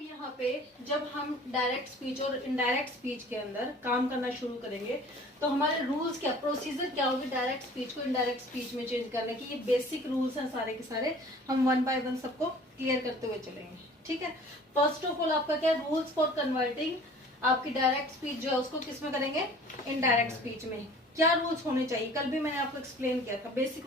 यहाँ पे जब हम डायरेक्ट स्पीच और इनडायरेक्ट स्पीच के अंदर काम करना शुरू करेंगे तो हमारे रूल्स क्या, प्रोसीजर क्या होगी डायरेक्ट स्पीच को इनडायरेक्ट स्पीच में चेंज करने की। ये बेसिक रूल्स हैं सारे के सारे, हम वन बाय वन सबको क्लियर करते हुए चलेंगे। ठीक है, फर्स्ट ऑफ ऑल आपका क्या, रूल्स फॉर कन्वर्टिंग आपकी डायरेक्ट स्पीच जो है उसको किस में करेंगे, इनडायरेक्ट स्पीच में। क्या रूल्स होने चाहिए, कल भी मैंने आपको एक्सप्लेन किया था बेसिक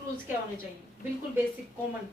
रूल्स क्या होने चाहिए, बिल्कुल बेसिक कॉमन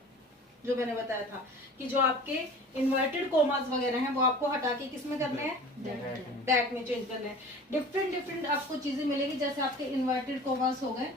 जो मैंने बताया था कि जो आपके इन्वर्टेड कोमास वगैरह हैं वो आपको हटा के किस में करने हैं, दैट में चेंज करने हैं। डिफरेंट आपको चीजें मिलेगी, जैसे आपके इन्वर्टेड कोमास हो गए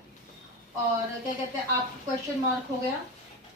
और क्या कहते हैं आप क्वेश्चन मार्क हो गया,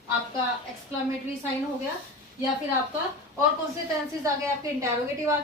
आपका एक्सक्लेमेटरी साइन हो गया, या फिर आपका और कौन से टेंसेस आ गए आपके, इंटेरोगेटिव आ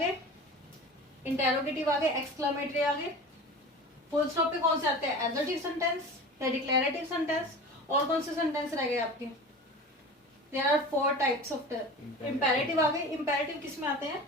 गए, एक्सक्लेमेटरी आ गए, फुल स्टॉप पे कौन से आते हैं, एडजेक्टिव सेंटेंस या डिक्लेरेटिव सेंटेंस, और कौन से सेंटेंस रह गए आपके, there are 4 types of imperative आ गए। इंपेरेटिव किस में आते हैं,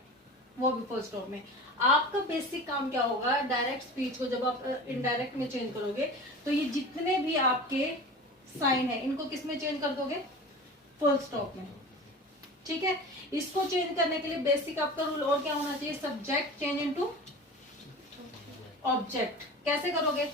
वो भी फुल स्टॉप में। आपका बेसिक काम क्या होगा, डायरेक्ट स्पीच को जब आप इनडायरेक्ट में चेंज करोगे तो ये जितने भी आपके साइन है इनको किस में चेंज कर दोगे, फुल स्टॉप में। ठीक है, इसको चेंज करने के लिए बेसिक आपका रूल और क्या होना चाहिए, सब्जेक्ट चेंज इनटू ऑब्जेक्ट। कैसे करोगे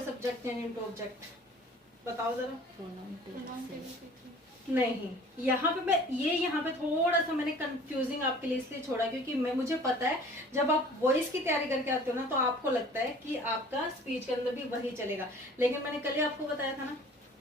सब्जेक्ट चेंज इनटू ऑब्जेक्ट, बताओ जरा। नहीं, यहाँ पे थोड़ा सा मैंने कंफ्यूजिंग आपके लिए इसलिए छोड़ा क्योंकि मुझे पता है जब आप वॉइस की तैयारी करके आते हो ना तो आपको लगता है कि आपका स्पीच के अंदर भी वही चलेगा, लेकिन मैंने कल ही आपको बताया था ना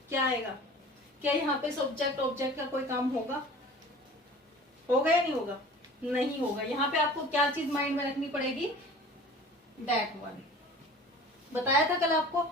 क्या आएगा, क्या यहाँ पे सब्जेक्ट ऑब्जेक्ट का कोई काम होगा या नहीं होगा, नहीं होगा। यहाँ पे आपको क्या चीज माइंड में रखनी पड़ेगी, दैट वन। बताया था कल आपको,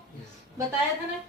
बताया था ना,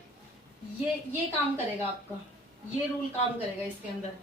ये काम करेगा आपका, ये रूल काम करेगा इसके अंदर।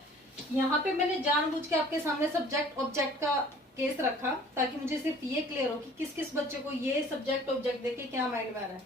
यहाँ पे मैंने जानबूझ के आपके सामने सब्जेक्ट ऑब्जेक्ट का केस रखा ताकि मुझे सिर्फ ये क्लियर हो कि किस किस बच्चे को ये सब्जेक्ट ऑब्जेक्ट देके क्या माइंड में आ रहा है,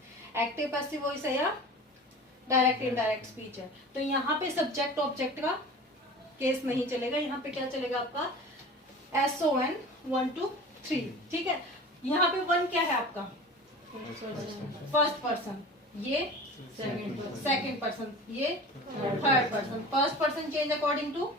एक्टिव पैसिव वॉइस है या डायरेक्ट इनडायरेक्ट स्पीच है। तो यहाँ पे सब्जेक्ट ऑब्जेक्ट का केस नहीं चलेगा, यहाँ पे क्या चलेगा आपका, SON 1 2 3। ठीक है, यहाँ पे 1 क्या है आपका, फर्स्ट पर्सन, ये सेकंड पर्सन, ये third person. First person change according to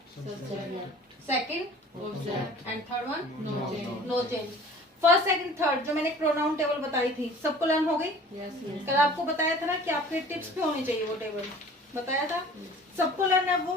second and third one no change. First second third जो मैंने प्रोनाउन टेबल बताई थी सबको लर्न हो गई। कल आपको बताया था ना कि आपके टिप्स भी होनी चाहिए, वो टेबल बताया था, सबको लर्न है वो।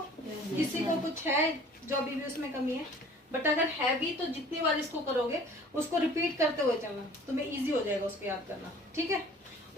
किसी को कुछ है जो अभी भी उसमें कमी है, बट अगर है भी तो जितनी बार इसको करोगे उसको रिपीट करते हुए चलना, तुम्हें इजी हो जाएगा उसको याद करना। ठीक है,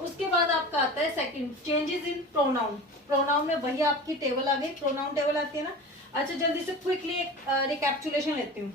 उसके बाद आपका आता है second, changes in pronoun. Pronoun में वही आपकी टेबल आ गई, प्रोनाउन टेबल आती है ना। अच्छा, जल्दी से क्विकली एक रिकैप्चुलेशन लेती हूँ।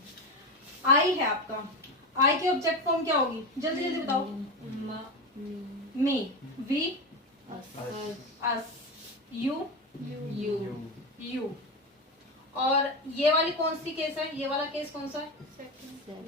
आई है आपका, आई की ऑब्जेक्ट फॉर्म क्या होगी, जल्दी जल्दी बताओ। मी, वी, अस, यू, यू। और ये वाली कौन सी केस है, ये वाला केस कौन सा है,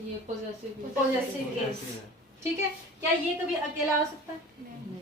ये पॉजेसिव केस। ठीक है, क्या ये कभी अकेला आ सकता है, नहीं।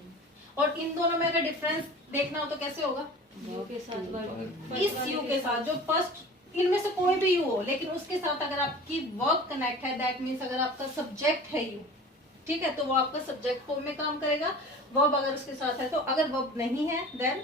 और इन दोनों में अगर डिफरेंस देखना हो तो कैसे होगा, यू के साथ, इस यू के साथ जो फर्स्ट, इनमें से कोई भी यू हो लेकिन उसके साथ अगर आपकी वर्ब कनेक्ट है, दैट मीन्स अगर आपका सब्जेक्ट है यू, ठीक है, तो वो आपका सब्जेक्ट फॉर्म में काम करेगा। वर्ब अगर उसके साथ है तो, अगर वर्ब नहीं है देन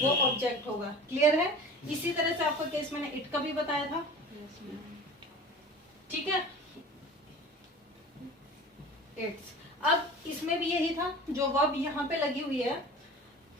वो ऑब्जेक्ट होगा। क्लियर है, इसी तरह से आपका केस मैंने इट का भी बताया था। ठीक है, इट्स। अब इसमें भी यही था, जो वर्ब यहाँ पे लगी हुई है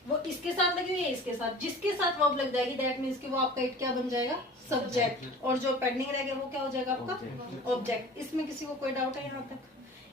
वो इसके साथ लगी हुई है, इसके साथ, जिसके साथ वर्ब लग जाएगी दैट मीन्स कि वो आपका इट क्या बन जाएगा, सब्जेक्ट, और जो पेंडिंग रह गया वो क्या हो जाएगा आपका ऑब्जेक्ट। इसमें किसी को कोई डाउट है यहाँ तक?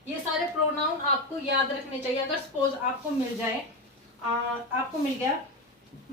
ये सारे प्रोनाउन आपको याद रखने चाहिए। अगर सपोज आपको मिल जाए, आपको मिल गया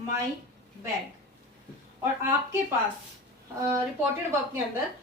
माई बैग और आपके पास रिपोर्टेड वर्ब के अंदर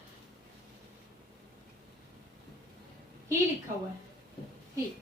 ही लिखा हुआ है, ही,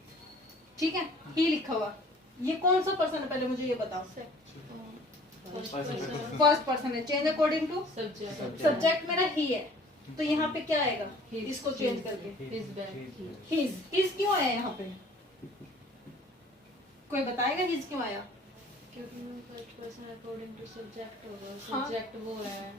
ठीक है, ही लिखा हुआ, ये कौन सा पर्सन है पहले मुझे ये बताओ। फर्स्ट पर्सन है, चेंज अकॉर्डिंग टू सब्जेक्ट मेरा ही है, तो यहाँ पे क्या आएगा, इसको चेंज करके हिज क्यों आया यहाँ पे, कोई बताएगा हिज क्यों आया? क्योंकि first person according to subject होगा, सब्जेक्ट वो है,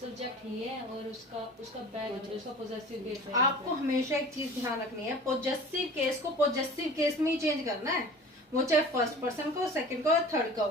सब्जेक्ट ही है और उसका बैग है, उसका पॉजेसिव केस है। आपको हमेशा एक चीज ध्यान रखनी है, पॉजेसिव केस को पॉजेसिव केस में ही चेंज करना है, वो चाहे फर्स्ट पर्सन को, सेकंड को, थर्ड को।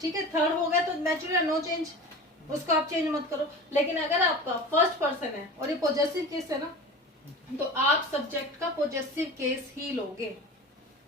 ठीक है, थर्ड हो गया तो नेचुरल नो चेंज, उसको आप चेंज मत करो। लेकिन अगर आपका फर्स्ट पर्सन है और ये पॉजेसिव केस है ना, तो आप सब्जेक्ट का पॉजेसिव केस ही लोगे।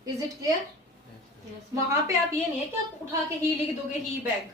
Is it clear? वहां पे आप ये नहीं है कि आप उठा के ही लिख दोगे ही बैग।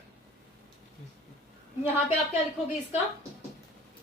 यहाँ पे आप क्या लिखोगे, इसका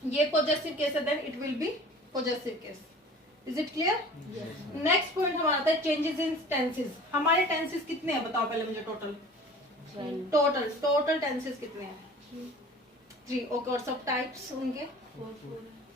ये पॉजेसिव केस है, then it will be possessive case. Is it clear? Next point हमारा आता है चेंजेस इन टेंसेस। हमारे टेंसेस कितने हैं बताओ पहले मुझे, टोटल टेंसेस कितने हैं? 3। ओके, और सब टाइप्स उनके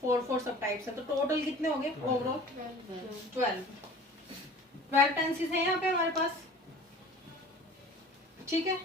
4 सब टाइप्स है, तो टोटल कितने हो गए ओवरऑल? 12 टेंसेस हैं यहाँ पे हमारे पास। ठीक है,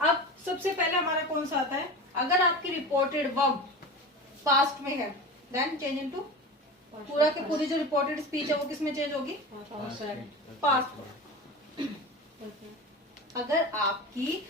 अब सबसे पहले हमारा कौन सा आता है? अगर आपकी रिपोर्टेड वर्ब पास्ट में है, देन चेंज इनटू पूरा के पूरी जो रिपोर्टेड स्पीच है वो किस में चेंज होगी? पास्ट। अगर आपकी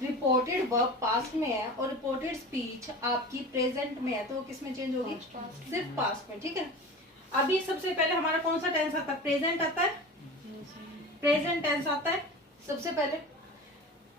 रिपोर्टेड वर्ब पास्ट में है और रिपोर्टेड स्पीच आपकी प्रेजेंट में है, तो वो किस में चेंज होगी? सिर्फ पास्ट में। ठीक है, अभी सबसे पहले हमारा कौन सा टेंस आता है? प्रेजेंट आता है। प्रेजेंट टेंस आता है सबसे पहले।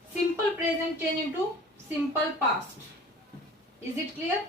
Simple present change into simple past. Is it clear?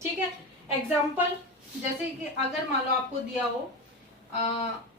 ठीक है, एग्जाम्पल जैसे कि अगर मान लो आपको दिया हो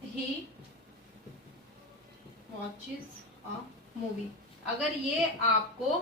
ही वॉचेस अ मूवी, अगर ये आपको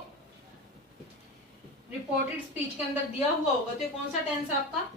रिपोर्टेड स्पीच के अंदर दिया हुआ होगा, तो ये कौन सा टेंस है आपका?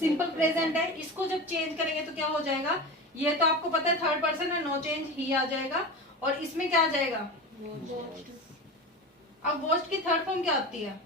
सिंपल प्रेजेंट है। इसको जब चेंज करेंगे तो क्या हो जाएगा? ये तो आपको पता है थर्ड पर्सन है, नो चेंज, ही आ जाएगा। और इसमें क्या आ जाएगा? अब वॉच्ड की थर्ड फॉर्म क्या आती है?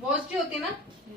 वॉच्ड होती है ना।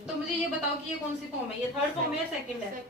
तो मुझे ये बताओ कि ये कौन सी फॉर्म है? ये थर्ड फॉर्म है या सेकंड है?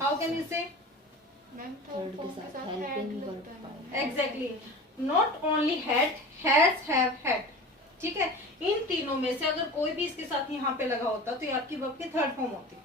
हाउ कैन यू से? Exactly, not only had, has, have, had. ठीक है, इन तीनों में से अगर कोई भी इसके साथ यहाँ पे लगा होता तो ये आपकी वर्ब की थर्ड फॉर्म होती।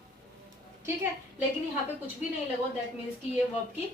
ठीक है, लेकिन यहाँ पे कुछ भी नहीं लगा, दैट मीन्स कि ये वर्ब की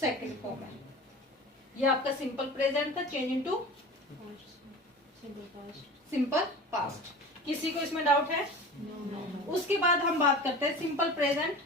सेकंड फॉर्म है। ये आपका सिंपल प्रेजेंट था, चेंज इनटू सिंपल पास्ट। किसी को इसमें डाउट है? उसके बाद हम बात करते हैं सिंपल प्रेजेंट,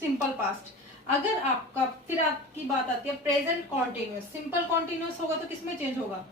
सिंपल पास्ट। अगर आपका फिर आपकी बात आती है प्रेजेंट कॉन्टिन्यूअस। सिंपल कॉन्टिन्यूअस होगा तो किसमें चेंज होगा?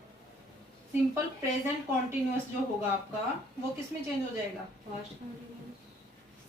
सिंपल प्रेजेंट कॉन्टिन्यूअस जो होगा आपका वो किसमें चेंज हो जाएगा?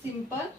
Simple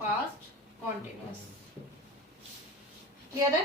past continuous. क्लियर है?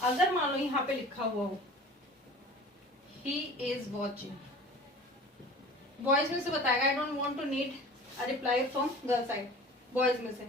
अगर मान लो यहाँ पे लिखा हुआ हो ही इज वॉचिंग, बॉयज में से बताएगा, I don't want to need a reply from girl side. Boys में से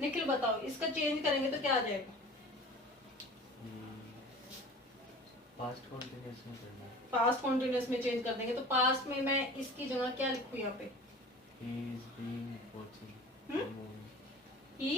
निखिल बताओ, इसका चेंज करेंगे तो क्या आ जाएगा? पास्ट कॉन्टिन्यूअस में करना है। पास्ट कॉन्टिन्यूअस में चेंज कर देंगे, तो पास्ट में मैं इसकी जगह क्या लिखूं यहाँ पे? He is being watching a movie. He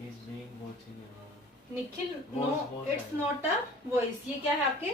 Is being watching a movie. Nikhil, Was no it's not a voice. ये क्या है आपके?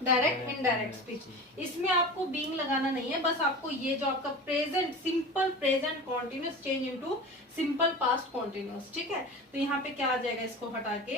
Direct indirect speech. इसमें आपको बीइंग लगाना नहीं है, बस आपको ये जो आपका present, simple present continuous change into simple past continuous. ठीक है, तो यहाँ पे क्या आ जाएगा? इसको हटा के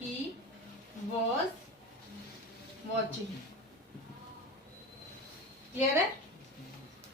ही वॉज वॉचिंग। क्लियर है?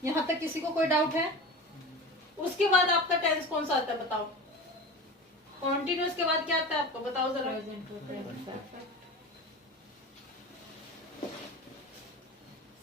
यहाँ तक किसी को कोई डाउट है? उसके बाद आपका टेंस कौन सा आता है बताओ? कॉन्टिन्यूअस के बाद क्या आता है आपको बताओ जरा?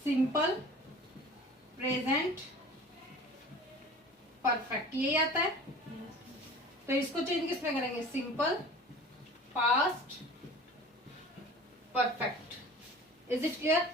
सिंपल प्रेजेंट परफेक्ट, ये आता है। तो इसको चेंज किसमें करेंगे? Simple past perfect. Is it clear?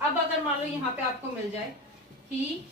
अब अगर मान लो यहाँ पे आपको मिल जाए he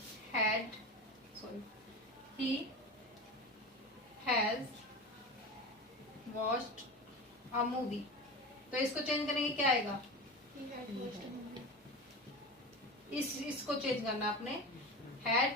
has watched a movie, तो इसको चेंज करेंगे क्या आएगा? इसको चेंज करना आपने, had,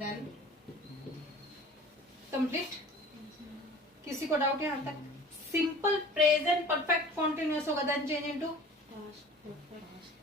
then कंप्लीट। किसी को डाउट है यहाँ तक? सिंपल प्रेजेंट परफेक्ट कॉन्टिन्यूअस होगा, देन चेंज इनटू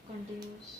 कंटिन्यूअस।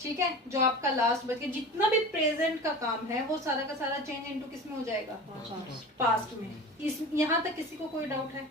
ठीक है, जो आपका लास्ट बच गया, जितना भी प्रेजेंट का काम है वो सारा का सारा चेंज इनटू किस में हो जाएगा? पास्ट में। इस यहाँ तक किसी को कोई डाउट है?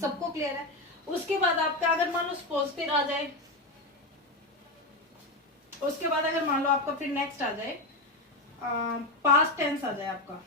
सबको क्लियर है? उसके बाद आपका अगर मान लो सपोज फिर आ जाए, उसके बाद अगर मान लो आपका फिर नेक्स्ट आ जाए पास्ट टेंस आ जाए आपका,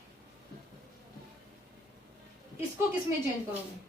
इसको किस में चेंज करोगे?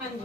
हाँ जी,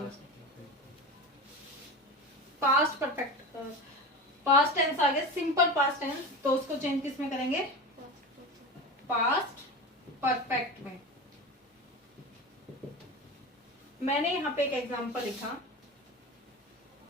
पास्ट परफेक्ट, पास्ट टेंस आ गया, सिंपल पास्ट टेंस, तो उसको चेंज किस में करेंगे? पास्ट परफेक्ट में। मैंने यहाँ पे एक एग्जांपल लिखा,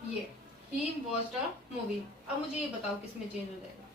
ये ही वॉच्ड अ मूवी। अब मुझे ये बताओ किस में चेंज हो जाएगा?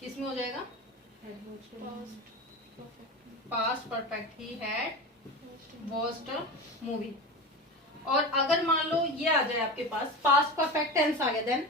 किस में हो जाएगा? Past perfect, he had watched a movie. और अगर मान लो ये आ जाए आपके पास, पास्ट परफेक्ट टेंस आ गया, देन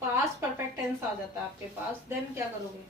पास्ट परफेक्ट टेंस आ जाता है आपके पास, देन क्या करोगे?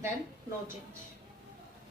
Then no change.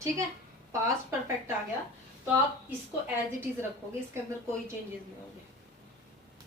ठीक है, पास्ट परफेक्ट आ गया तो आप इसको एज इट इज रखोगे, इसके अंदर कोई चेंजेस नहीं होंगे।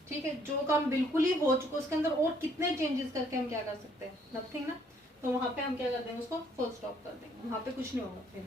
ठीक है, जो काम बिल्कुल ही हो चुका उसके अंदर और कितने चेंजेस करके हम क्या कर सकते हैं? नथिंग ना। तो वहां पे हम क्या कर देंगे? उसको फुल स्टॉप कर देंगे, वहां पे कुछ नहीं होगा फिर।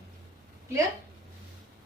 क्लियर?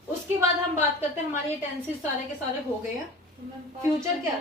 उसके बाद हम बात करते हैं, हमारे ये टेंसेस सारे के सारे हो गए हैं। फ्यूचर क्या?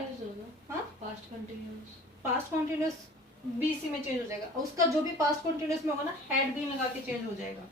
हाँ, past continuous. Past continuous BC में चेंज हो जाएगा। उसका जो भी पास्ट कॉन्टिन्यूस में होगा ना, हेड भी लगा के चेंज हो जाएगा।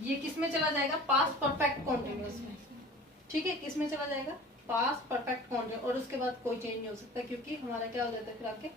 ये किस में चला जाएगा? पास्ट परफेक्ट कॉन्टिन्यूस में। ठीक है, किस में चला जाएगा? Past perfect continuous. और उसके बाद कोई चेंज नहीं हो सकता, क्योंकि हमारा क्या हो जाता है फिर आके?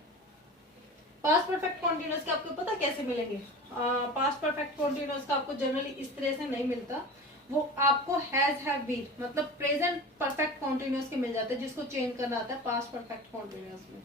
पास्ट परफेक्ट कॉन्टिन्यूस के आपको पता कैसे मिलेंगे? पास्ट परफेक्ट कॉन्टिन्यूस का आपको जनरली इस तरह से नहीं मिलता, वो आपको हैज हैव बीन मतलब प्रेजेंट परफेक्ट कॉन्टिन्यूस के मिल जाते हैं, जिसको चेंज करना आता है पास्ट परफेक्ट कॉन्टिन्यूस में।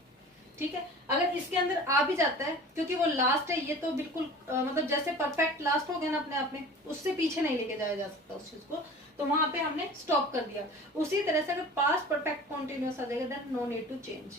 ठीक है, अगर इसके अंदर आ भी जाता है, क्योंकि वो लास्ट है, ये तो बिल्कुल मतलब जैसे परफेक्ट लास्ट हो गया ना अपने आप में, उससे पीछे नहीं लेके जाया जा सकता उस चीज को, तो वहां पे हमने स्टॉप कर दिया। उसी तरह से अगर पास्ट परफेक्ट कॉन्टिन्यूस आ जाएगा, then no need to change,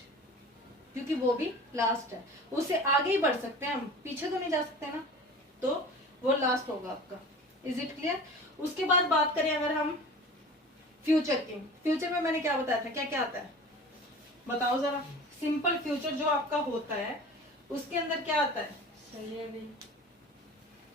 क्योंकि वो भी लास्ट है, उससे आगे ही बढ़ सकते हैं हम, पीछे तो नहीं जा सकते ना, तो वो लास्ट होगा आपका। Is it clear? उसके बाद बात करें अगर हम फ्यूचर की, फ्यूचर में मैंने क्या बताया था, क्या क्या आता है बताओ जरा। सिंपल फ्यूचर जो आपका होता है उसके अंदर क्या आता है?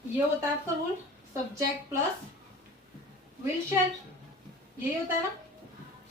ये होता है आपका रूल, सब्जेक्ट प्लस विल शैल, यही होता है ना।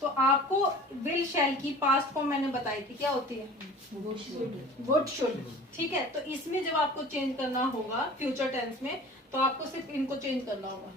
तो आपको विल शैल की पास्ट फॉर्म मैंने बताई थी, क्या होती है? Would should. ठीक है, तो इसमें जब आपको चेंज करना होगा फ्यूचर टेंस में, तो आपको सिर्फ इनको चेंज करना होगा,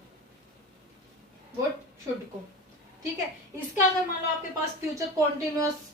वुड शुड को। ठीक है, इसका अगर मान लो आपके पास फ्यूचर कॉन्टिन्यूस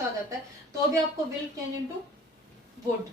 आ जाता है, तो भी आपको विल चेंज इनटू वुड।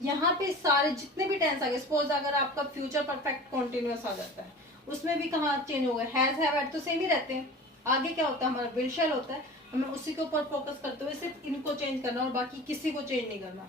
यहाँ पे सारे जितने भी टेंस आ गए, सपोज अगर आपका फ्यूचर परफेक्ट कॉन्टिन्यूस आ जाता है, उसमें भी कहाँ चेंज होगा? हैज हैव हैड तो सेम ही रहते हैं, आगे क्या होता है हमारा? विल शैल होता है। हमें उसी के ऊपर फोकस करते हुए सिर्फ इनको चेंज करना और बाकी किसी को चेंज नहीं करना।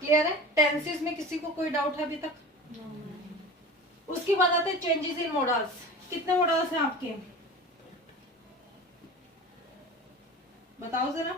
क्लियर है? टेंसेस में किसी को कोई डाउट है अभी तक? उसके बाद आते हैं चेंजेस इन मॉडल्स। कितने मॉडल्स हैं आपके? बताओ जरा,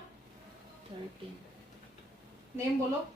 13 नेम बोलो।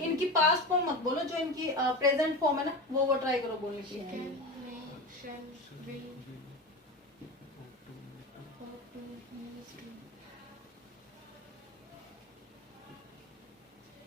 इनकी पास्ट फॉर्म मत बोलो, जो इनकी प्रेजेंट फॉर्म है ना, वो ट्राई करो बोलने की।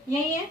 यही है।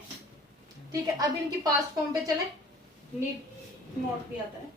ठीक है, अब इनकी पास्ट फॉर्म पे चले। नीड नॉट भी आता है।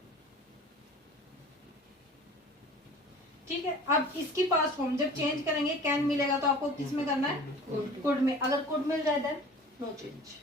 ठीक है, अब इसकी पास्ट फॉर्म जब चेंज करेंगे, कैन मिलेगा तो आपको किस में करना है? कुड में। अगर कुड मिल जाए देन नो चेंज,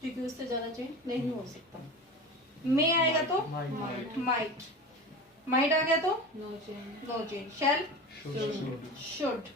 क्योंकि उससे ज्यादा चेंज नहीं हो सकता। मे आएगा तो माइट, माइट आ गया तो no change. Shall, should,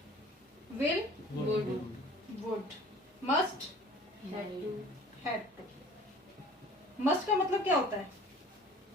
will, would, must, had to. Must का मतलब क्या होता है?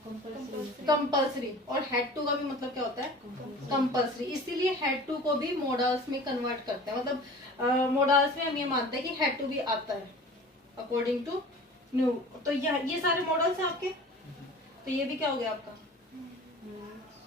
कंपल्सरी। और हैड टू का भी मतलब क्या होता है? कंपल्सरी। इसीलिए हैड टू को भी मॉडल्स में कन्वर्ट करते हैं, मतलब मॉडल्स में हम ये मानते हैं कि हैड टू भी आता है अकॉर्डिंग टू न्यू। तो ये सारे मॉडल्स हैं आपके, तो ये भी क्या हो गया आपका?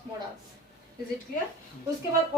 मॉडल्स। Is it clear? उसके बाद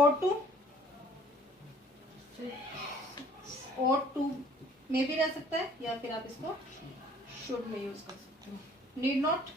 ought टू में भी रह सकता है, या फिर आप इसको शुड में यूज कर सकते हो। Need not,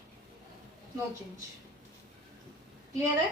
no change. Clear है?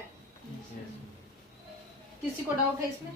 किसी को डाउट है इसमें?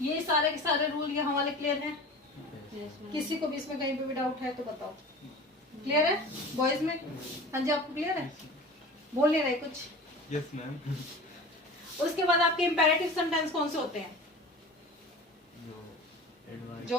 ये सारे के सारे रूल यहाँ वाले क्लियर हैं? किसी को भी इसमें कहीं पे भी डाउट है तो बताओ। क्लियर है बॉयज में? हाँ जी, आपको क्लियर है? बोल नहीं रहे कुछ? Yes ma'am. उसके बाद आपके इम्पेरेटिव सेंटेंस कौन से होते हैं? जो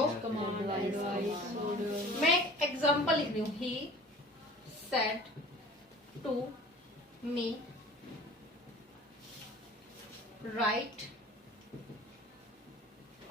मैं एग्जांपल लिख रही हूँ, he said to me write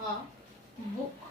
a book.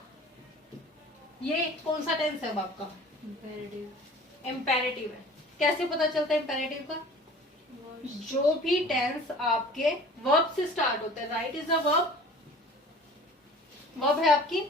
ये कौन सा टेंस है अब आपका? इम्पेरेटिव है। कैसे पता चलता है इम्पेरेटिव का? जो भी टेंस आपके वर्ब से स्टार्ट होते हैं, right is a verb, verb है आपकी।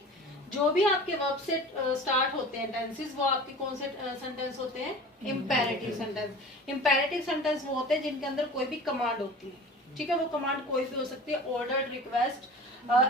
जो भी आपके वर्ब से स्टार्ट होते हैं टेंसेस, वो आपके कौन से सेंटेंस होते हैं? Imperative sentence. इम्पेरेटिव सेंटेंस वो होते हैं जिनके अंदर कोई भी कमांड होती है। ठीक है, वो कमांड कोई भी हो सकती है, ऑर्डर, रिक्वेस्ट,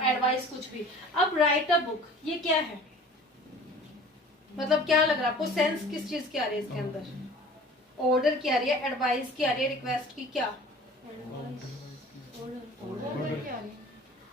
एडवाइस, कुछ भी। अब राइट अ बुक, ये क्या है? मतलब क्या लग रहा है आपको? सेंस किस चीज की आ रही है इसके अंदर? ऑर्डर की आ रही है, एडवाइस की आ रही है, रिक्वेस्ट की, क्या?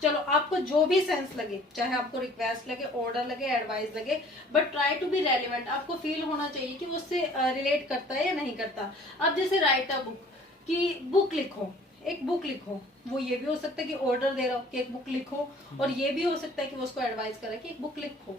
चलो आपको जो भी सेंस लगे, चाहे आपको रिक्वेस्ट लगे, ऑर्डर लगे, एडवाइस लगे, but try to be relevant. आपको फील होना चाहिए कि वो उससे रिलेट करता है या नहीं करता। अब जैसे राइट अ बुक, कि बुक लिखो, एक बुक लिखो, वो ये भी हो सकता है कि ऑर्डर दे रहा हो कि एक बुक लिखो, और ये भी हो सकता है कि वो उसको एडवाइस करे कि एक बुक लिखो।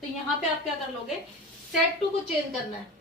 तो यहाँ पे आप क्या कर लोगे? सेट टू को चेंज करना है।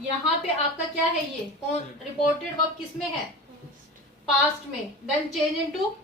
यहाँ पे आपका क्या है? ये रिपोर्टेड वर्ब किस में है? पास्ट में। देन चेंज इनटू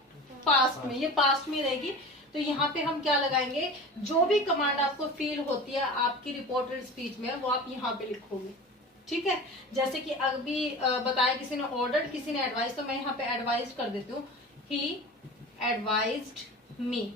पास्ट में, ये पास्ट में रहेगी। तो यहाँ पे हम क्या लगाएंगे? जो भी कमांड आपको फील होती है आपकी रिपोर्टेड स्पीच में, वो आप यहाँ पे लिखोगे। ठीक है, जैसे कि अभी बताया किसी ने ऑर्डर, किसी ने एडवाइस, तो मैं यहाँ पे एडवाइज कर देती हूँ, ही एडवाइज्ड मी।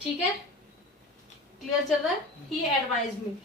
ठीक है, क्लियर चल रहा है? ही एडवाइज्ड मी।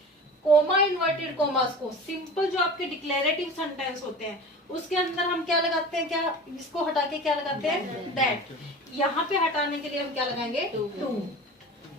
कोमा, इन्वर्टेड कोमास को, सिंपल जो आपके डिक्लेरेटिव सेंटेंस होते हैं उसके अंदर हम क्या लगाते हैं? क्या इसको हटा के क्या लगाते हैं? दैट। यहाँ पे हटाने के लिए हम क्या लगाएंगे? टू।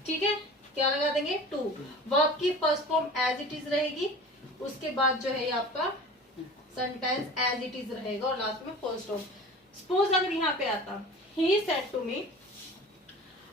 ठीक है, क्या लगा देंगे? टू। वर्ब की first form as it is रहेगी, उसके बाद जो है आपका सेंटेंस एज इट इज रहेगा, और लास्ट में फुल स्टॉप। सपोज अगर यहाँ पे आता, he said to me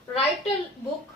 write a book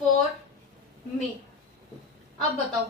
for me. अब बताओ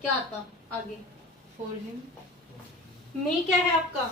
क्या आता आगे? For him. मी क्या है आपका?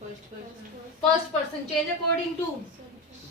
First person. Change according to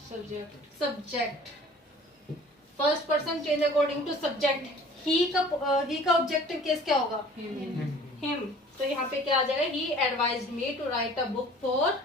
subject. Subject. First person change according to subject. He का ऑब्जेक्टिव केस क्या होगा? हिम। तो यहाँ पे क्या आ जाएगा? He advised me to write a book for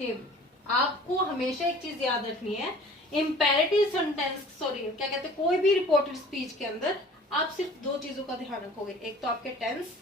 him. आपको हमेशा एक चीज याद रखनी है, इम्पेरेटिव सेंटेंस, सॉरी क्या कहते हैं, कोई भी रिपोर्टेड स्पीच के अंदर आप सिर्फ दो चीजों का ध्यान रखोगे, एक तो आपके टेंस,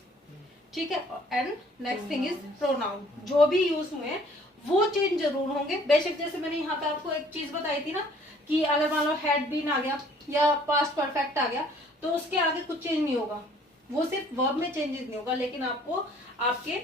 ठीक है, and next thing is pronoun. जो भी यूज हुए हैं वो चेंज जरूर होंगे। बेशक जैसे मैंने यहाँ पे आपको एक चीज बताई थी ना, कि अगर मान लो हैड बीन आ गया या पास्ट परफेक्ट आ गया तो उसके आगे कुछ चेंज नहीं होगा, वो सिर्फ वर्ब में चेंजेस नहीं होगा, लेकिन आपको आपके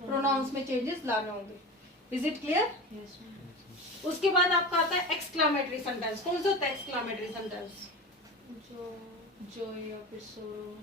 प्रोनाउंस में चेंजेस लाने होंगे। Is it clear? उसके बाद आपका आता है एक्सक्लामेटरी सेंटेंस। कौन सा होता है एक्सक्लामेटरी सेंटेंस? जो या फिर सोरो,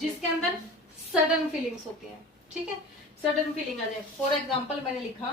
जिसके अंदर सडन फीलिंग्स होती हैं। ठीक है, सडन फीलिंग आ जाए। फॉर एग्जाम्पल मैंने लिखा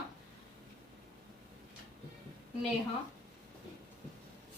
Neha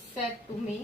said to me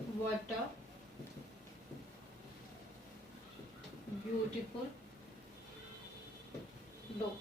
what a beautiful dog.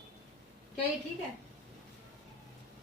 क्या ये ठीक है?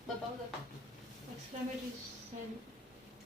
बताओ जरा।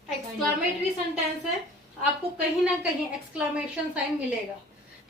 एक्सक्लामेटरी सेंटेंस है, आपको कहीं ना कहीं एक्सक्लामेशन साइन मिलेगा।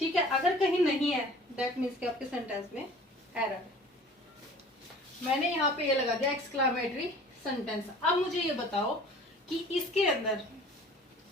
ठीक है, अगर कहीं नहीं है दैट मीन्स कि आपके सेंटेंस में एरर है। मैंने यहाँ पे ये लगा दिया एक्सक्लामेटरी सेंटेंस। अब मुझे ये बताओ कि इसके अंदर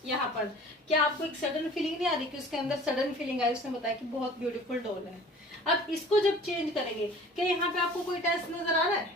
यहाँ पर क्या आपको एक सडन फीलिंग नहीं आ रही? कि उसके अंदर सडन फीलिंग आई, उसने बताया कि बहुत ब्यूटीफुल डॉल है। अब इसको जब चेंज करेंगे, क्या यहाँ पे आपको कोई टेंस नजर आ रहा है?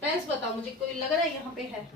टेंस बताओ मुझे, कोई लग रहा है यहाँ पे है?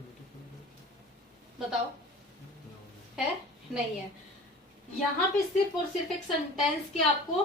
बताओ, है? नहीं है। यहाँ पे सिर्फ और सिर्फ एक सेंटेंस की आपको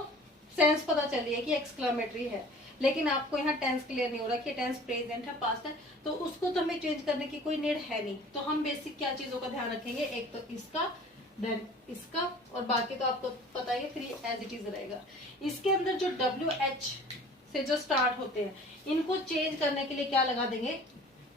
सेंस पता चल रही है कि एक्सक्लामेटरी है, लेकिन आपको यहाँ टेंस क्लियर नहीं हो रहा कि टेंस प्रेजेंट है, पास्ट है, तो उसको तो हमें चेंज करने की कोई नीड है नहीं। तो हम बेसिक क्या चीजों का ध्यान रखेंगे? एक तो इसका, देन इसका, और बाकी तो आपको पता है फिर एज इट इज रहेगा। इसके अंदर जो WH से जो स्टार्ट होते हैं, इनको चेंज करने के लिए क्या लगा देंगे?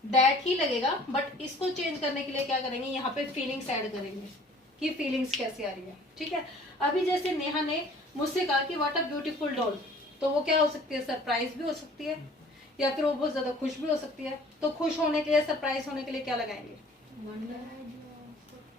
दैट ही लगेगा। बट इसको चेंज करने के लिए क्या करेंगे? यहाँ पे फीलिंग्स ऐड करेंगे कि फीलिंग्स कैसे आ रही है। ठीक है, अभी जैसे नेहा ने मुझसे कहा कि व्हाट अ ब्यूटीफुल डॉल, तो वो क्या हो सकती है? सरप्राइज भी हो सकती है, या फिर वो बहुत ज्यादा खुश भी हो सकती है। तो खुश होने के लिए, सरप्राइज होने के लिए क्या लगाएंगे?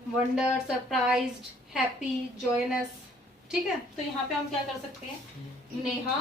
Wonder, surprised, happy, joyness. ठीक है, तो यहाँ पे हम क्या कर सकते हैं, नेहा।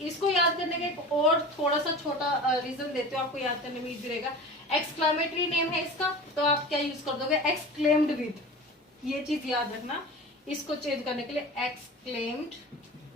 इसको याद करने का एक और थोड़ा सा छोटा रीजन देते हो, आपको याद करने में इजी रहेगा। एक्सक्लामेटरी नेम है इसका, तो आप क्या यूज कर दोगे, एक्सक्लेम्ड विद। ये चीज याद रखना, इसको चेंज करने के लिए एक्सक्लेम्ड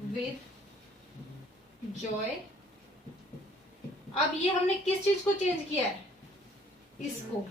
विद जॉय। अब ये हमने किस चीज को चेंज किया है, इसको।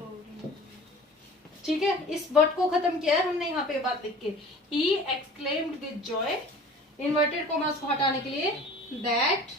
ठीक है, इस वर्ड को खत्म किया है हमने यहाँ पे बात लिख के, he exclaimed with Joy. Inverted commas को हटाने के लिए that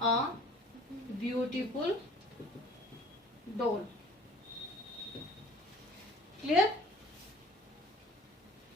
a beautiful doll. Clear?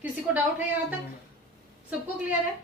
किसी को डाउट है यहाँ तक? सबको क्लियर है?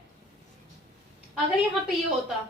अगर यहाँ पे ये होता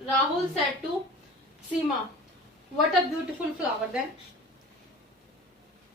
Rahul said to Seema what a beautiful flower, then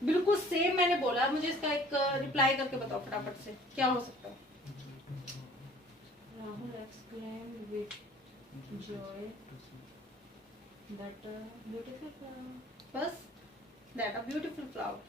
बिल्कुल सेम मैंने बोला, मुझे इसका एक रिप्लाई करके बताओ फटाफट से, क्या हो सकता है। Rahul exclaimed with joy that a beautiful flower. बस दैट अ ब्यूटीफुल फ्लावर।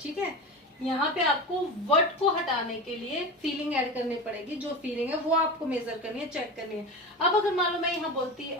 ठीक है, यहाँ पे आपको वर्ड को हटाने के लिए फीलिंग ऐड करनी पड़ेगी, जो फीलिंग है वो आपको मेजर करनी है, चेक करनी है। अब अगर मान लो मैं यहाँ बोलती,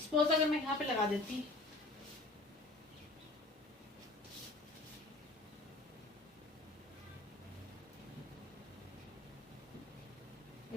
सपोज अगर मैं यहाँ पे लगा देती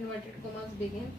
inverted commas begin,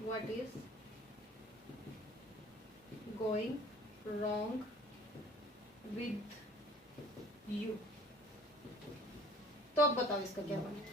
what is going wrong with you, तो अब बताओ इसका क्या बनेगा।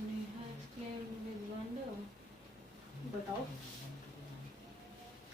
Neha exclaimed with wonder. बताओ,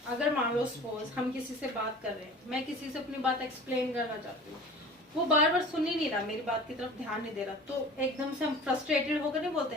अगर मान लो सपोज हम किसी से बात कर रहे हैं, मैं किसी से अपनी बात एक्सप्लेन करना चाहती हूँ, वो बार बार सुन ही नहीं रहा, मेरी बात की तरफ ध्यान नहीं दे रहा, तो एकदम से हम फ्रस्ट्रेटेड होकर नहीं बोलते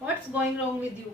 what's going wrong with you,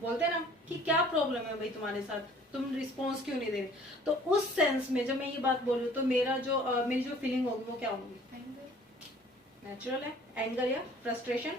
बोलते ना कि क्या प्रॉब्लम है भाई तुम्हारे साथ, तुम रिस्पॉन्स क्यों नहीं दे रहे। तो उस सेंस में जब मैं ये बात बोल रही हूँ, तो मेरी जो फीलिंग होगी वो क्या होगी, नेचुरल है, एंगर या फ्रस्ट्रेशन।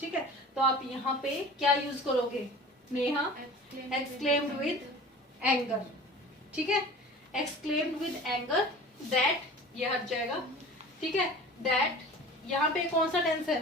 ठीक है, तो आप यहाँ पे क्या यूज करोगे, नेहा एक्सक्लेम्ड विद एंगर। ठीक है, एक्सक्लेम्ड विद एंगर, दैट ये हट जाएगा। ठीक है, दैट यहाँ पे कौन सा टेंस है,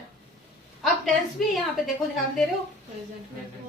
अब टेंस भी यहाँ पे देखो, ध्यान दे रहे हो,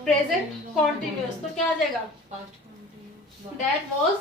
प्रेजेंट कॉन्टिन्यूअस, तो क्या आ जाएगा, Past continuous. That was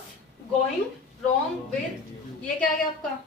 going wrong with, ये क्या आ गया आपका,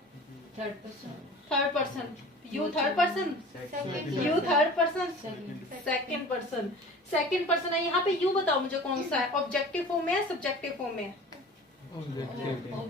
Third person. Third person, you third person, you third person, second person, second person है। यहाँ पे यू बताओ मुझे कौन सा है, ऑब्जेक्टिव फॉर्म में है, सब्जेक्टिव फॉर्म में है,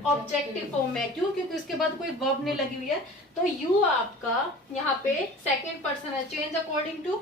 ऑब्जेक्टिव फॉर्म में। क्यों, क्योंकि उसके बाद कोई वर्ब नहीं लगी हुई है, तो यू आपका यहाँ पे सेकंड पर्सन है, चेंज अकॉर्डिंग टू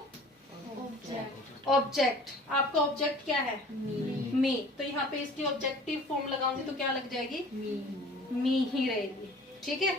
ऑब्जेक्ट। आपका ऑब्जेक्ट क्या है, मी, तो यहाँ पे इसकी ऑब्जेक्टिव फॉर्म लगाऊंगी तो क्या लग जाएगी, मी ही रहेगी। ठीक है,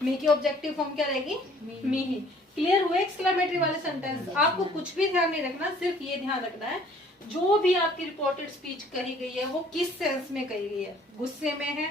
मी की ऑब्जेक्टिव फॉर्म क्या रहेगी, मी ही। क्लियर हुए एक्सक्लेमेटरी वाले सेंटेंस? आपको कुछ भी ध्यान नहीं रखना, सिर्फ ये ध्यान रखना है जो भी आपकी रिपोर्टेड स्पीच कही गई है वो किस सेंस में कही गई है, गुस्से में है,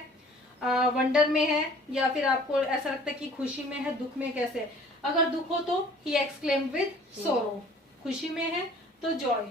वंडर में है, या फिर आपको ऐसा लगता है कि खुशी में है, दुख में, कैसे। अगर दुख हो तो ही एक्सक्लेम्ड विद सोरो, खुशी में है तो जॉय,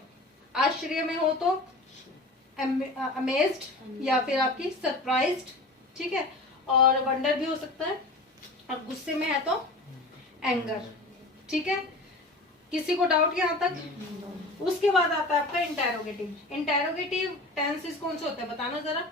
आश्चर्य में हो तो अमेज्ड या फिर आपकी सरप्राइज्ड। ठीक है, और वंडर भी हो सकता है, और गुस्से में है तो एंगर। ठीक है, किसी को डाउट यहाँ तक? उसके बाद आता है आपका इंटेरोगेटिव। इंटेरोगेटिव टेंसेस कौन से होते हैं, बताना जरा,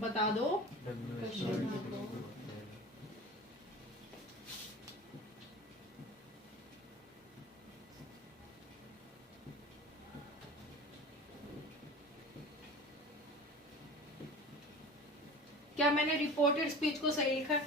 बता दो। क्या मैंने रिपोर्टेड स्पीच को सही लिखा है,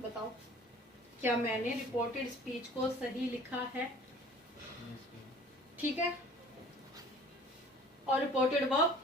बताओ, क्या मैंने रिपोर्टेड स्पीच को सही लिखा है? ठीक है, और रिपोर्टेड वर्ब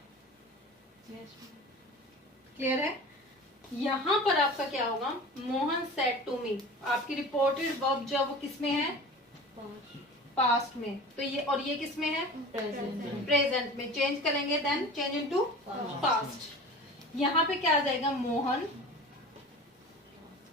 क्लियर है? यहाँ पर आपका क्या होगा, मोहन सेड टू मी, आपकी रिपोर्टेड वर्ब जो है वो किस में है, पास्ट में, तो ये और ये किस में है, प्रेजेंट में। चेंज करेंगे देन चेंज इनटू पास्ट। यहाँ पे क्या आ जाएगा, Mohan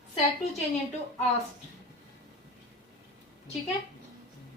said to change into asked, ठीक है,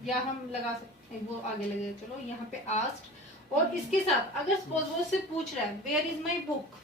या हम लगा सकते हैं, वो आगे लगेगा। चलो यहाँ पे आस्क्ड, और इसके साथ अगर सपोज वो से पूछ रहा है वेयर इज माई बुक,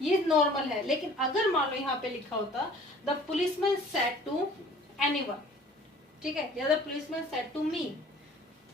ये नॉर्मल है। लेकिन अगर मान लो यहाँ पे लिखा होता the policeman said to anyone, ठीक है, या the policeman said to me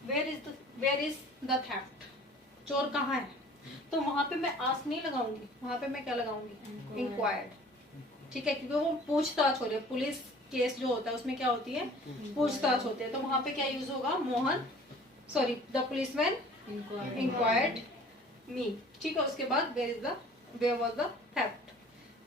where is the theft, चोर कहाँ है, तो वहां पे मैं आस्क नहीं लगाऊंगी, वहां पे मैं क्या लगाऊंगी, इंक्वायर्ड। ठीक है, क्योंकि वो पूछताछ हो रही है, पुलिस केस जो होता है उसमें क्या होती है, पूछताछ होती है, तो वहां पे क्या यूज होगा, द पुलिसमैन इंक्वायर्ड मी। ठीक है, उसके बाद वेयर वाज द थेफ्ट।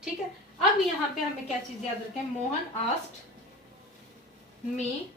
ठीक है, अब यहाँ पे हमें क्या चीज याद रखें, Mohan asked me,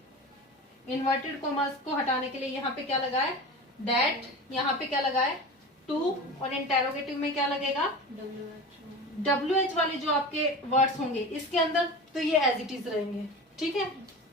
inverted commas को हटाने के लिए यहाँ पे क्या लगा है, दैट, यहाँ पे क्या लगा है, टू, और इंटेरोगेटिव में क्या लगेगा, WH वाले जो आपके वर्ड्स होंगे इसके अंदर, तो ये एज इट इज रहेंगे। ठीक है,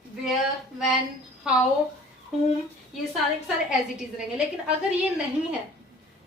वेयर, व्हेन, हाउ, whom, ये सारे के सारे एज इट इज रहेंगे। लेकिन अगर ये नहीं है,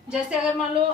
जैसे अगर मान लो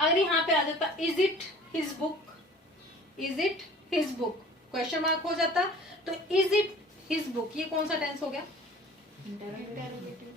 अगर यहाँ पे आ जाता is it his book, is it his book, question mark हो जाता, तो इज इट हिज बुक, ये कौन सा टेंस हो गया,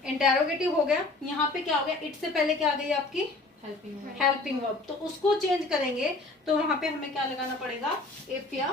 इंटेरोगेटिव हो गया। यहाँ पे क्या हो गया, इट से पहले क्या आ गई आपकी हेल्पिंग वर्ब, तो उसको चेंज करेंगे तो वहां पे हमें क्या लगाना पड़ेगा, इफ या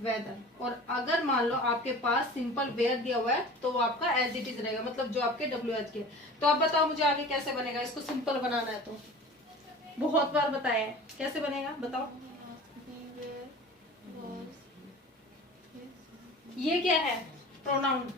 वेदर। और अगर मान लो आपके पास सिंपल वेयर दिया हुआ है तो वो आपका एज इट इज रहेगा, मतलब जो आपके WH के। तो आप बताओ मुझे आगे कैसे बनेगा, इसको सिंपल बनाना है तो बहुत बार बताया है, कैसे बनेगा बताओ। ये क्या है, प्रोनाउन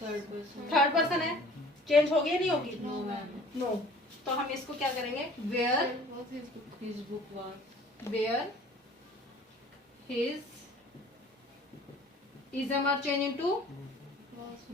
थर्ड पर्सन है, चेंज होगी या नहीं होगी, नो। तो हम इसको क्या करेंगे, where his book was, where his is are change into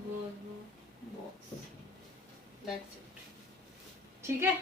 was, that's it। ठीक है,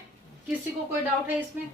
किसी को कोई डाउट है इसमें,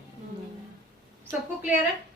सबको क्लियर है।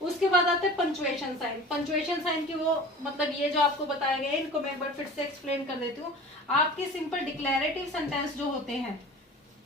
उसके बाद आते हैं पंचुएशन साइन। पंचुएशन साइन की वो मतलब ये जो आपको बताया गया है, इनको मैं एक बार फिर से एक्सप्लेन कर देती हूँ। आपके सिंपल डिक्लेरेटिव सेंटेंस जो होते हैं,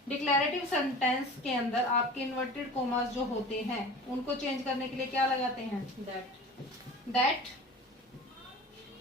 डिक्लेरेटिव सेंटेंस के अंदर आपके इन्वर्टेड कोमास जो होते हैं उनको चेंज करने के लिए क्या लगाते हैं, दैट।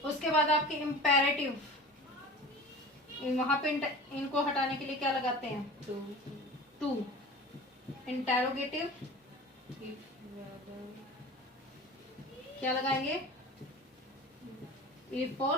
उसके बाद आपके इम्पेरेटिव, वहां पे इनको हटाने के लिए क्या लगाते हैं, टू। इंटेरोगेटिव क्या लगाएंगे, इफ और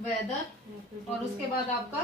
वेदर, और उसके बाद आपका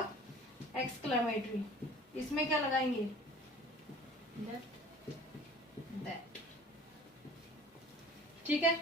एक्सक्लेमेटरी, इसमें क्या लगाएंगे, दैट। ठीक है,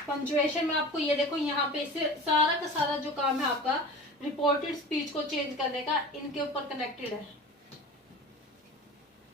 पंचुएशन में आपको ये देखो, यहाँ पे इससे सारा का सारा जो काम है आपका रिपोर्टेड स्पीच को चेंज करने का, इनके ऊपर कनेक्टेड है।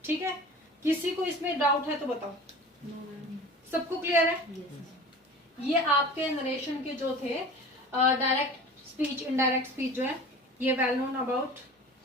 ठीक है, किसी को इसमें डाउट है तो बताओ, सबको क्लियर है। ये आपके नरेशन के जो थे, डायरेक्ट स्पीच, इनडायरेक्ट स्पीच जो है, ये वेल नोन अबाउट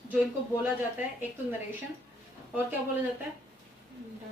जो इनको बोला जाता है, एक तो नरेशन और क्या बोला जाता है,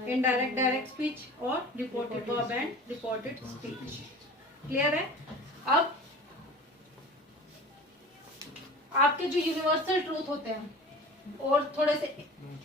इनडायरेक्ट डायरेक्ट स्पीच और reported verb and reported speech. Clear है। अब आपके जो यूनिवर्सल ट्रूथ होते हैं, और थोड़े से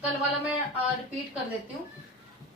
कल वाला मैं रिपीट कर देती हूँ,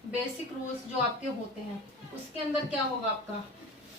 बेसिक रूल्स जो आपके होते हैं उसके अंदर क्या होगा आपका,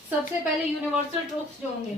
सबसे पहले यूनिवर्सल ट्रूथ्स जो होंगे,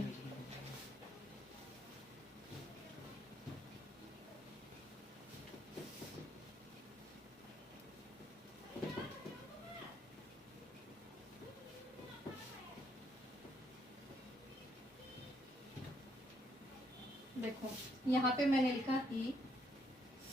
देखो यहाँ पे मैंने लिखा he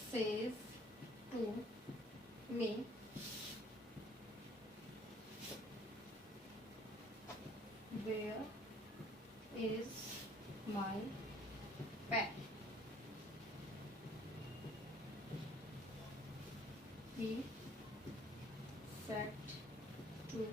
says to me where is my pen, he said to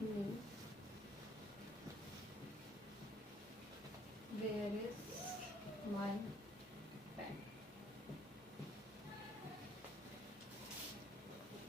me where is my pen।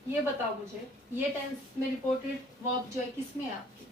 ये बताओ मुझे, ये टेंस में रिपोर्टेड वर्ब जो है किस में है आपकी,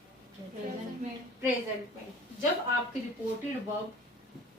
प्रेजेंट में। जब आपकी रिपोर्टेड वर्ब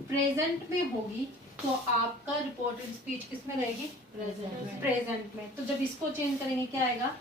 प्रेजेंट में होगी तो आपका रिपोर्टेड स्पीच किस में रहेगी? प्रेजेंट प्रेजेंट में। तो जब इसको चेंज करेंगे क्या आएगा?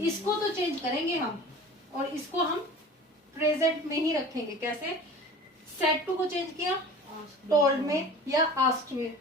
इसको तो चेंज करेंगे हम, और इसको हम प्रेजेंट में ही रखेंगे। कैसे? सेड टू को चेंज किया टोल्ड में या आस्क्ड में,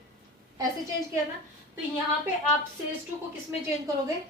ऐसे चेंज किया ना। तो यहाँ पे आप सेज टू को किस में चेंज करोगे?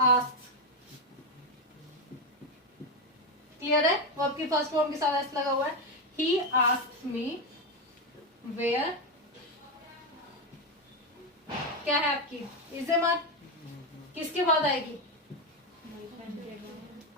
आस्क्ड। क्लियर है? वो आपकी फर्स्ट फॉर्म के साथ एस लगा हुआ है। ही आस्क्ड मी वेयर, क्या है आपकी? इज ए मार्क किसके बाद आएगी?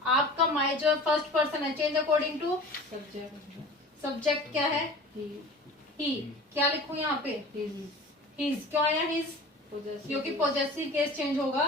आपका माई जो फर्स्ट पर्सन है, change according to subject subject क्या है? ही। क्या लिखूं यहाँ पे? हिज। क्यों आया हिज? क्योंकि पॉजेसिव केस चेंज होगा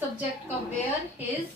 सब्जेक्ट का। Where his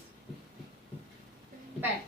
pen,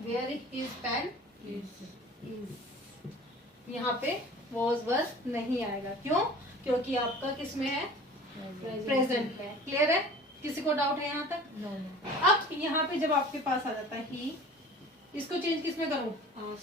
where his pen is. यहाँ पे वॉज वर्स नहीं आएगा। क्यों? क्योंकि आपका किस में है? प्रेजेंट में। क्लियर है? किसी को डाउट है यहाँ तक? अब यहाँ पे जब आपके पास आ जाता है ही, इसको चेंज किस में करूं?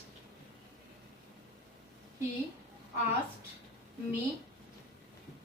He asked me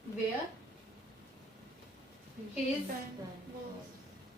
where his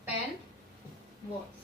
pen was.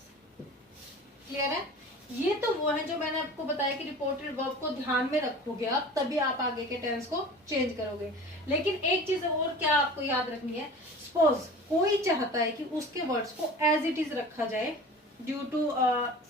Clear है? ये तो वो है जो मैंने आपको बताया कि रिपोर्टेड वर्ब को ध्यान में रखोगे आप, तभी आप आगे के टेंस को चेंज करोगे। लेकिन एक चीज और क्या आपको याद रखनी है, सपोज कोई चाहता है कि उसके वर्ड्स को एज इट इज रखा जाए due to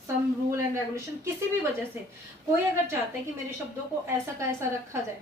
some rule and regulation, किसी भी वजह से कोई अगर चाहता है कि मेरे शब्दों को ऐसा का ऐसा रखा जाए,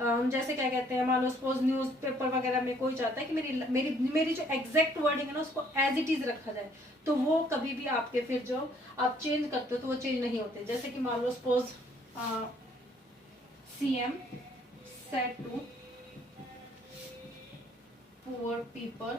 जैसे क्या कहते हैं, मान लो सपोज न्यूज़पेपर वगैरह में कोई चाहता है कि मेरी जो एग्जैक्ट वर्डिंग है ना उसको एज इट इज रखा जाए, तो वो कभी भी आपके फिर जो आप चेंज करते हो तो वो चेंज नहीं होते। जैसे कि मान लो suppose CM said to poor people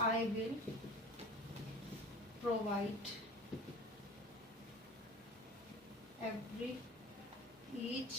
I will provide each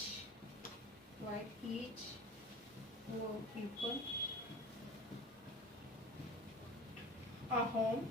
poor people a home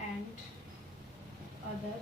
and other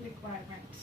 requirements.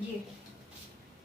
ये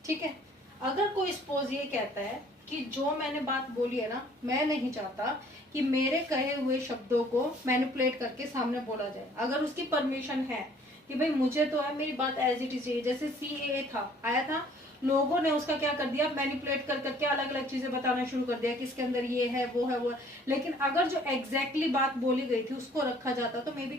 ठीक है। अगर कोई सपोज ये कहता है कि जो मैंने बात बोली है ना, मैं नहीं चाहता कि मेरे कहे हुए शब्दों को मैनिपुलेट करके सामने बोला जाए, अगर उसकी परमिशन है कि भाई मुझे तो है मेरी बात एज इट इज चाहिए। जैसे CAA था, आया था, लोगों ने उसका क्या कर दिया, मैनिपुलेट कर करके अलग अलग चीजें बताना शुरू कर दिया कि इसके अंदर ये है वो है वो है। लेकिन अगर जो एग्जैक्टली बात बोली गई थी उसको रखा जाता तो मे बी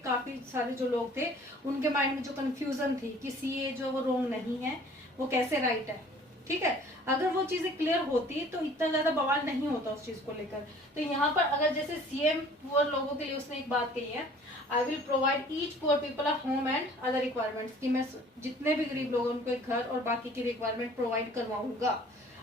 काफी सारे जो लोग थे उनके माइंड में जो कंफ्यूजन थी कि CA जो वो रॉन्ग नहीं है, वो कैसे राइट है। ठीक है, अगर वो चीजें क्लियर होती तो इतना ज्यादा बवाल नहीं होता उस चीज को लेकर। तो यहाँ पर अगर जैसे CM पुअर लोगों के लिए उसने एक बात कही है, I will provide each poor people a home and other requirements, कि मैं जितने भी गरीब लोग उनको एक घर और बाकी की रिक्वायरमेंट प्रोवाइड करवाऊंगा।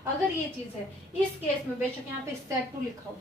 अगर ये चीज है, इस केस में बेशक यहाँ पे सेड टू लिखा हो,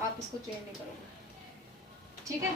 आप इसको चेंज नहीं करोगे। ठीक है,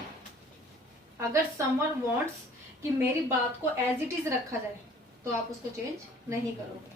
अगर समवन वांट्स कि मेरी बात को एज इट इज रखा जाए तो आप उसको चेंज नहीं करोगे।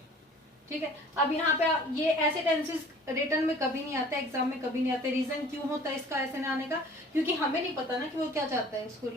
ठीक है, अब यहाँ पे ये ऐसे टेंसेस रिटर्न में कभी नहीं आते, एग्जाम में कभी नहीं आते। रीजन क्यों होता है इसका ऐसे नहीं आने का, क्योंकि हमें नहीं पता ना कि वो क्या चाहता है उसको,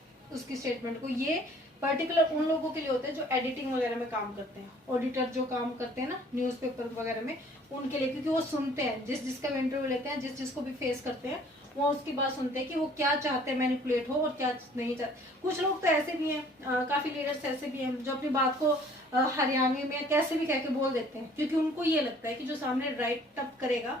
उसकी स्टेटमेंट को। ये पर्टिकुलर उन लोगों के लिए होते हैं जो एडिटिंग वगैरह में काम करते हैं, ऑडिटर जो काम करते हैं ना न्यूज़पेपर वगैरह में, उनके लिए, क्योंकि वो सुनते हैं जिसका भी इंटरव्यू लेते हैं, जिसको भी फेस करते हैं, वो उसकी बात सुनते हैं कि वो क्या चाहते हैं मैनिपुलेट हो और क्या नहीं चाहते। कुछ लोग तो ऐसे भी हैं, काफी लीडर्स ऐसे भी हैं जो अपनी बात को हरियाणवी में कैसे भी कह के बोल देते हैं, क्योंकि उनको ये लगता है कि जो सामने राइट अप करेगा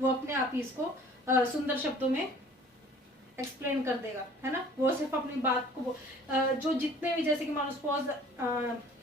वो अपने आप ही इसको सुंदर शब्दों में एक्सप्लेन कर देगा, है ना। वो सिर्फ अपनी बात को जो जितने भी, जैसे कि मान लो सपोज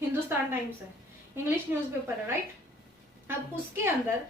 हिंदुस्तान टाइम्स है, इंग्लिश न्यूज़पेपर है, राइट। अब उसके अंदर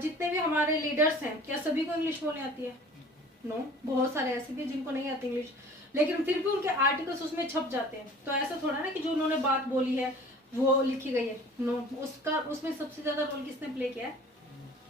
जितने भी हमारे लीडर्स हैं, क्या सभी को इंग्लिश बोलनी आती है? नो, बहुत सारे ऐसे भी जिनको नहीं आती इंग्लिश, लेकिन फिर भी उनके आर्टिकल्स उसमें छप जाते हैं। तो ऐसा थोड़ा ना कि जो उन्होंने बात बोली है वो लिखी गई है, नो। उसमें सबसे ज्यादा रोल किसने प्ले किया है?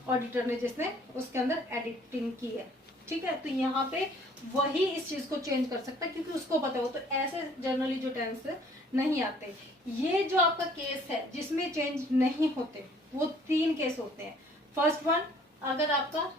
ऑडिटर ने, जिसने उसके अंदर एडिटिंग की है। ठीक है, तो यहाँ पे वही इस चीज को चेंज कर सकता है क्योंकि उसको पता हो। तो ऐसे जनरली जो टेंस नहीं आते। ये जो आपका केस है जिसमें चेंज नहीं होते, वो 3 केस होते हैं। फर्स्ट वन, अगर आपका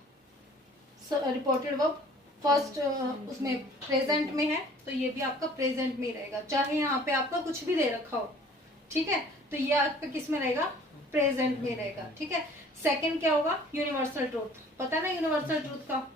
रिपोर्टेड वर्ब फर्स्ट उसमें प्रेजेंट में है, तो ये भी आपका प्रेजेंट में ही रहेगा, चाहे यहाँ पे आपका कुछ भी दे रखा हो, ठीक है। तो ये आपका किस में रहेगा, प्रेजेंट में रहेगा, ठीक है। सेकंड क्या होगा, यूनिवर्सल ट्रूथ, पता है ना यूनिवर्सल ट्रूथ का,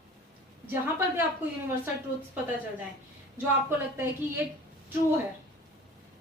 जहां पर भी आपको यूनिवर्सल ट्रूथ पता चल जाए, जो आपको लगता है कि ये ट्रू है,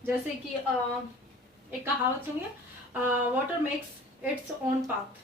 जैसे कि एक कहावत सुनिए, water makes its own path,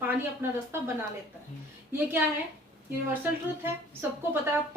पानी अपना रास्ता बना लेता है। ये क्या है, यूनिवर्सल ट्रूथ है, सबको पता है। आप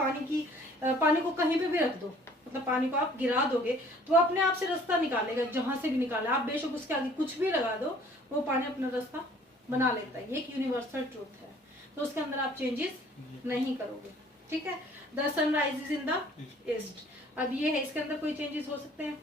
पानी को कहीं पे भी रख दो, मतलब पानी को आप गिरा दोगे तो वो अपने आप से रास्ता निकालेगा, जहां से भी निकाले, आप बेशक उसके आगे कुछ भी लगा दो, वो पानी अपना रास्ता बना लेता है। ये एक यूनिवर्सल ट्रूथ है, तो उसके अंदर आप चेंजेस नहीं करोगे, ठीक है। The sun rises in the east, अब ये है, इसके अंदर कोई चेंजेस हो सकते हैं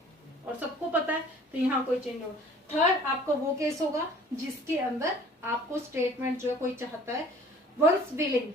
और सबको पता है, तो यहाँ कोई चेंज होगा। थर्ड आपका वो केस होगा जिसके अंदर आपको स्टेटमेंट जो है कोई चाहता है, वंस विलिंग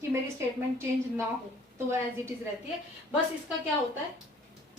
कि मेरी स्टेटमेंट चेंज ना हो, तो वह एज इट इज रहती है, बस इसका क्या होता है,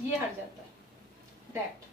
ये हट जाता है। दैट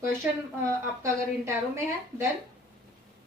क्वेश्चन आपका अगर इंटैरो में है देन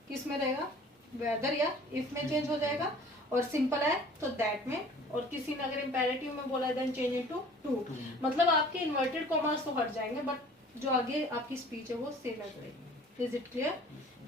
किस में रहेगा, वेदर या इफ में चेंज हो जाएगा, और सिंपल है तो दैट में, और किसी ने अगर इंपेरेटिव में बोला है देन चेंज इनटू टू, मतलब आपके इन्वर्टेड कॉमर्स तो हट जाएंगे, बट जो आगे आपकी स्पीच है वो सेम रहेगी। इज इट क्लियर,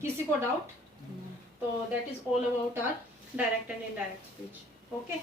किसी को डाउट? तो that is all about our direct and indirect speech, okay.